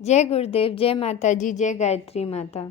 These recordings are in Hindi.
जय गुरुदेव, जय माता जी, जय गायत्री माता।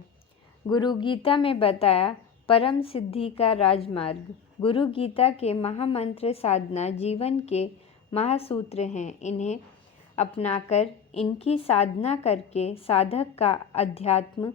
गुरु गीता में बताया परम सिद्धि का राजमार्ग। गुरु गीता के महामंत्र साधना जीवन के महासूत्र हैं। इन्हें अपनाकर इनकी साधना करके साधक का अध्यात्म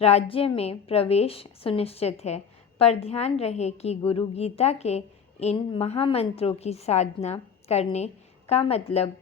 राज्य में प्रवेश सुनिश्चित है। पर ध्यान रहे कि गुरु गीता के इन महामंत्रों की साधना करने का मतलब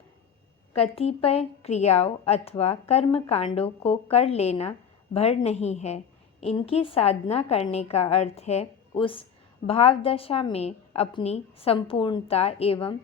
कतिपय क्रियाओं अथवा कर्म कांडों को कर लेना भर नहीं है। इनकी साधना करने का अर्थ है उस भावदशा में अपनी संपूर्णता एवं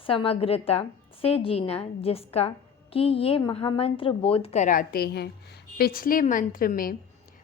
समग्रता से जीना जिसका कि ये महामंत्र बोध कराते हैं। पिछले मंत्र में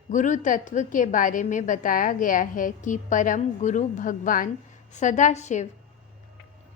गुरु तत्व के बारे में बताया गया है कि परम गुरु भगवान सदाशिव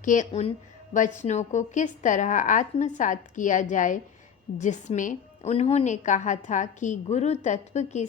के उन वचनों को किस तरह आत्मसात किया जाए जिसमें उन्होंने कहा था कि गुरु तत्व की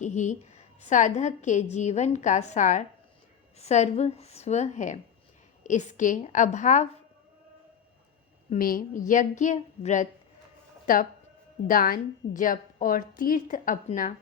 ही साधक के जीवन का सार सर्वस्व है। इसके अभाव में यज्ञ, व्रत, तप, दान, जप और तीर्थ अपना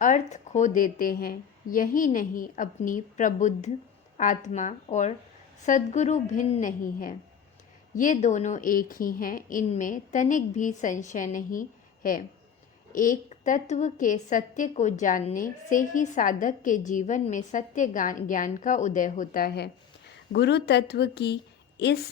अर्थ खो देते हैं। यही नहीं, अपनी प्रबुद्ध आत्मा और सद्गुरु भिन्न नहीं है। ये दोनों एक ही हैं, इनमें तनिक भी संशय नहीं है। एक तत्व के सत्य को जानने से ही साधक के जीवन में सत्य ज्ञान का उदय होता है। गुरु तत्व की इस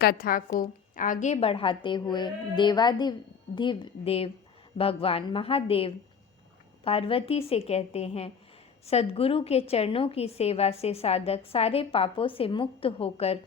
कथा को आगे बढ़ाते हुए देवाधिदेव भगवान महादेव पार्वती से कहते हैं, सद्गुरु के चरणों की सेवा से साधक सारे पापों से मुक्त होकर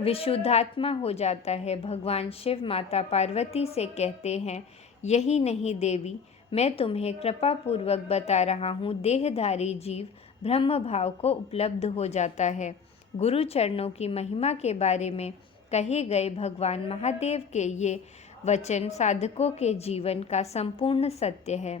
विशुद्धात्मा हो जाता है। भगवान शिव माता पार्वती से कहते हैं, यही नहीं देवी, मैं तुम्हें कृपा पूर्वक बता रहा हूँ, देहधारी जीव ब्रह्म भाव को उपलब्ध हो जाता है। गुरु चरणों की महिमा के बारे में कहे गए भगवान महादेव के ये वचन साधकों के जीवन का संपूर्ण सत्य है।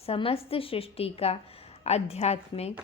समस्त सृष्टि का आध्यात्मिक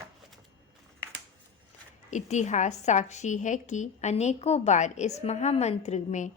इतिहास साक्षी है कि अनेकों बार इस महामंत्र में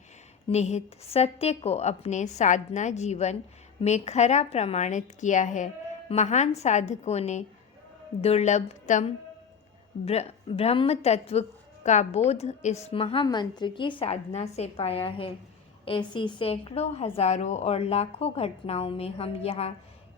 निहित सत्य को अपने साधना जीवन में खरा प्रमाणित किया है। महान साधकों ने दुर्लभतम ब्रह्म तत्व का बोध इस महामंत्र की साधना से पाया है। ऐसी सैकड़ों, हजारों और लाखों घटनाओं में हम यहाँ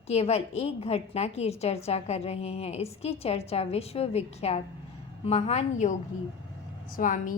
केवल एक घटना की चर्चा कर रहे हैं। इसकी चर्चा विश्व विख्यात महान योगी स्वामी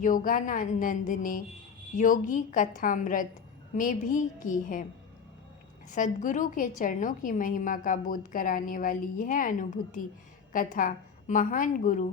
योगानंद ने योगी कथामृत में भी की है। सद्गुरु के चरणों की महिमा का बोध कराने वाली यह अनुभूति कथा महान गुरु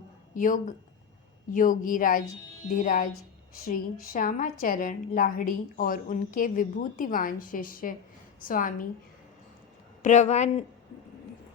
योगीराज धीराज श्री श्यामाचरण लाहिड़ी और उनके विभूतिवान शिष्य स्वामी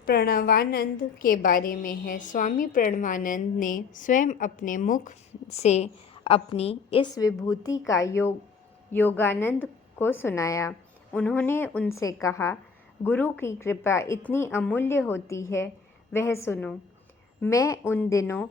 प्रणवानंद के बारे में है। स्वामी प्रणवानंद ने स्वयं अपने मुख से अपनी इस विभूति का योगानंद को सुनाया। उन्होंने उनसे कहा, गुरु की कृपा इतनी अमूल्य होती है, वह सुनो। मैं उन दिनों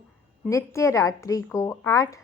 नित्य रात्रि को 8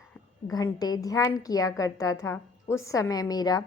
घंटे ध्यान किया करता था। उस समय मेरा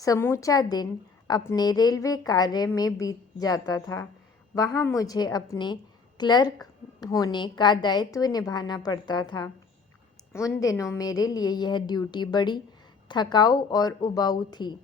समूचा दिन अपने रेलवे कार्य में बीत जाता था। वहाँ मुझे अपने क्लर्क होने का दायित्व निभाना पड़ता था। उन दिनों मेरे लिए यह ड्यूटी बड़ी थकाऊ और उबाऊ थी।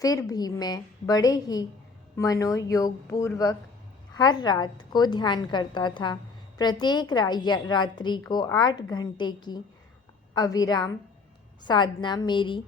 फिर भी मैं बड़े ही मनोयोगपूर्वक हर रात को ध्यान करता था। प्रत्येक रात्रि को 8 घंटे की अविराम साधना मेरी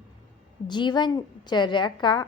जीवनचर्या का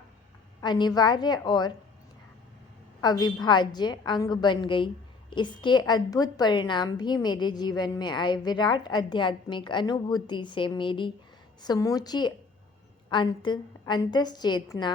अनिवार्य और अविभाज्य अंग बन गई। इसके अद्भुत परिणाम भी मेरे जीवन में आए। विराट आध्यात्मिक अनुभूति से मेरी समूची अंतश्चेतना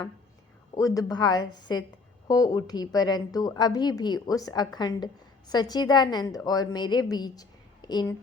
उद्भासित हो उठी, परंतु अभी भी उस अखंड सच्चिदानंद और मेरे बीच इन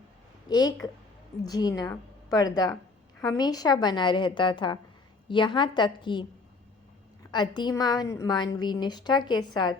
एक जीना पर्दा हमेशा बना रहता था। यहाँ तक कि अति मानवीय निष्ठा के साथ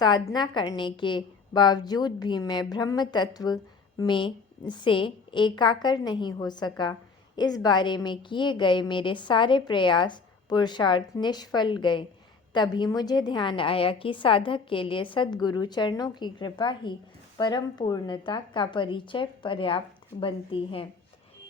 साधना करने के बावजूद भी मैं ब्रह्म तत्व में से एकाकार नहीं हो सका। इस बारे में किए गए मेरे सारे प्रयास पुरुषार्थ निष्फल गए। तभी मुझे ध्यान आया कि साधक के लिए सद्गुरु चरणों की कृपा ही परम पूर्णता का परिचय पर्याप्त बनती है।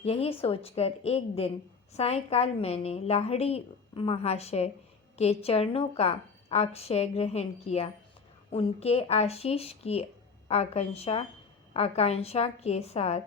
यही सोचकर एक दिन सायंकाल मैंने लाहिड़ी महाशय के चरणों का आश्रय ग्रहण किया। उनके आशीष की आकांक्षा के साथ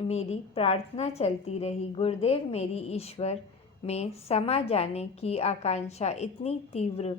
मेरी प्रार्थना चलती रही। गुरुदेव मेरी ईश्वर में समा जाने की आकांक्षा इतनी तीव्र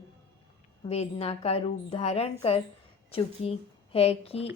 वेदना का रूप धारण कर चुकी है कि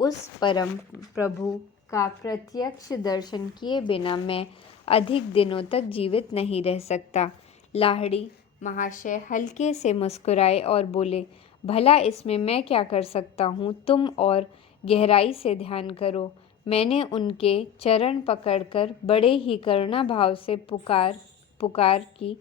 उस परम प्रभु का प्रत्यक्ष दर्शन किए बिना मैं अधिक दिनों तक जीवित नहीं रह सकता। लाहिड़ी महाशय हल्के से मुस्कुराए और बोले, भला इसमें मैं क्या कर सकता हूँ? तुम और गहराई से ध्यान करो। मैंने उनके चरण पकड़कर बड़े ही करुणा भाव से पुकार की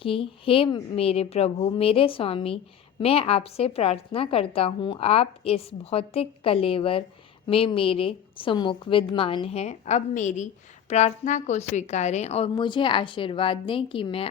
कि हे मेरे प्रभु, मेरे स्वामी, मैं आपसे प्रार्थना करता हूँ, आप इस भौतिक कलेवर में मेरे सम्मुख विद्यमान हैं। अब मेरी प्रार्थना को स्वीकारें और मुझे आशीर्वाद दें कि मैं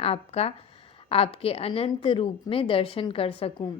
आपके अनंत रूप में दर्शन कर सकूं।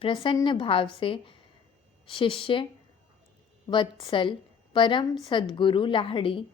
प्रसन्न भाव से शिष्य वत्सल परम सद्गुरु लाहिड़ी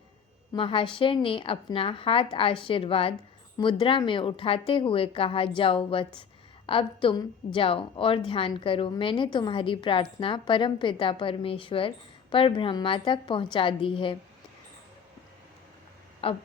महाशय ने अपना हाथ आशीर्वाद मुद्रा में उठाते हुए कहा, जाओ वत्स, अब तुम जाओ और ध्यान करो। मैंने तुम्हारी प्रार्थना परमपिता परमेश्वर पर ब्रह्मा तक पहुंचा दी है। अब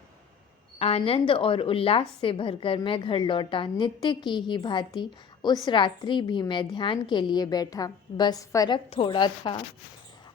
आनंद और उल्लास से भरकर मैं घर लौटा। नित्य की ही भांति उस रात्रि भी मैं ध्यान के लिए बैठा। बस फर्क थोड़ा था।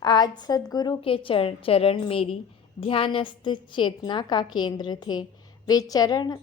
आज सद्गुरु के चरण मेरी ध्यानस्थ चेतना का केंद्र थे। वे चरण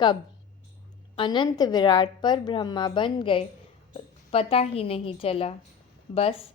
कब अनंत विराट पर ब्रह्मा बन गए पता ही नहीं चला। बस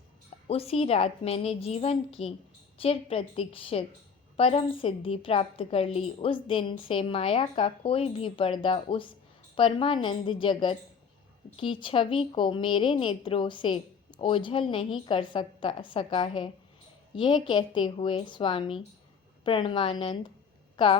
उसी रात मैंने जीवन की चिर प्रतीक्षित परम सिद्धि प्राप्त कर ली। उस दिन से माया का कोई भी पर्दा उस परमानंद जगत की छवि को मेरे नेत्रों से ओझल नहीं कर सका है। यह कहते हुए स्वामी प्रणवानंद का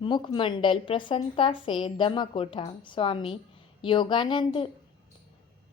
मुखमंडल प्रसन्नता से दमक उठा। स्वामी योगानंद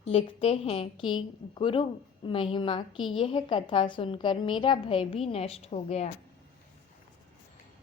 लिखते हैं कि गुरु महिमा की यह कथा सुनकर मेरा भय भी नष्ट हो गया।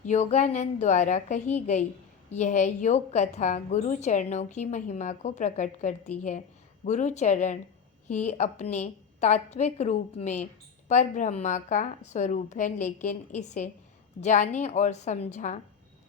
योगानंद द्वारा कही गई यह योग कथा गुरु चरणों की महिमा को प्रकट करती है। गुरु चरण ही अपने तात्विक रूप में परब्रह्मा का स्वरूप है, लेकिन इसे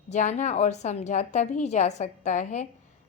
जाना और समझा तभी जा सकता है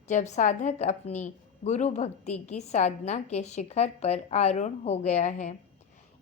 जब साधक अपनी गुरु भक्ति की साधना के शिखर पर आरूढ़ हो गया है।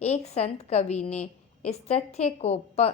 एक संत कवि ने इस तथ्य को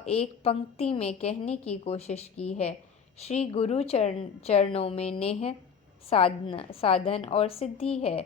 एक पंक्ति में कहने की कोशिश की है। श्री गुरु चरणों में नेह साधन और सिद्धि है।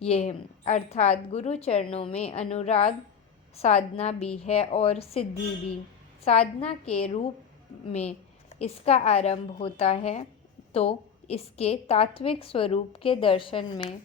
यह अर्थात गुरु चरणों में अनुराग साधना भी है और सिद्धि भी। साधना के रूप में इसका आरंभ होता है तो इसके तात्विक स्वरूप के दर्शन में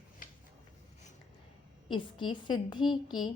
इसकी सिद्धि की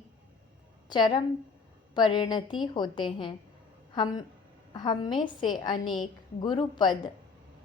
चरम परिणति होते हैं। हम में से अनेक गुरुपद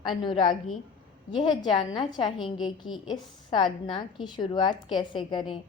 अनुरागी यह जानना चाहेंगे कि इस साधना की शुरुआत कैसे करें,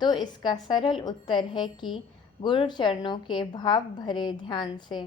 तो इसका सरल उत्तर है कि गुरु चरणों के भाव भरे ध्यान से।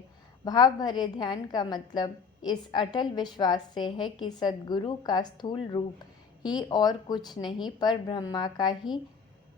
भाव भरे ध्यान का मतलब इस अटल विश्वास से है कि सद्गुरु का स्थूल रूप ही और कुछ नहीं पर ब्रह्मा का ही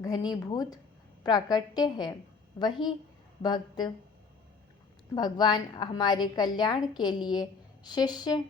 घनीभूत प्राकट्य है। वही भक्त भगवान हमारे कल्याण के लिए शिष्य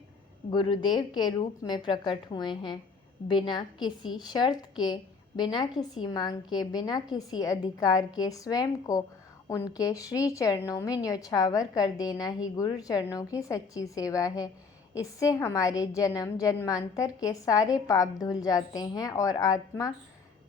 गुरुदेव के रूप में प्रकट हुए हैं। बिना किसी शर्त के, बिना किसी मांग के, बिना किसी अधिकार के स्वयं को उनके श्री चरणों में न्यौछावर कर देना ही गुरु चरणों की सच्ची सेवा है। इससे हमारे जन्म जन्मांतर के सारे पाप धुल जाते हैं और आत्मा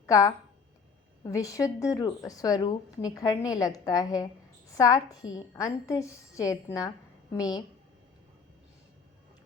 का विशुद्ध स्वरूप निखरने लगता है। साथ ही अंत चेतना में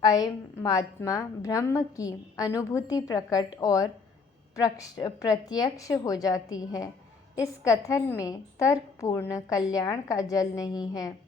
अयमात्मा ब्रह्म की अनुभूति प्रकट और प्रत्यक्ष हो जाती है। इस कथन में तर्कपूर्ण कल्याण का जल नहीं है,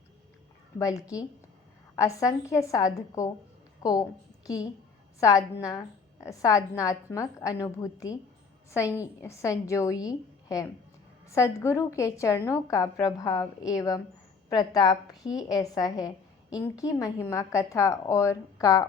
बल्कि असंख्य साधकों को की साधनात्मक अनुभूति संजोई है। सद्गुरु के चरणों का प्रभाव एवं प्रताप ही ऐसा है। इनकी महिमा कथा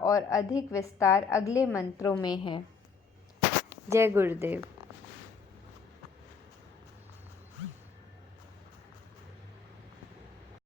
और अधिक विस्तार अगले मंत्रों में है। जय गुरुदेव।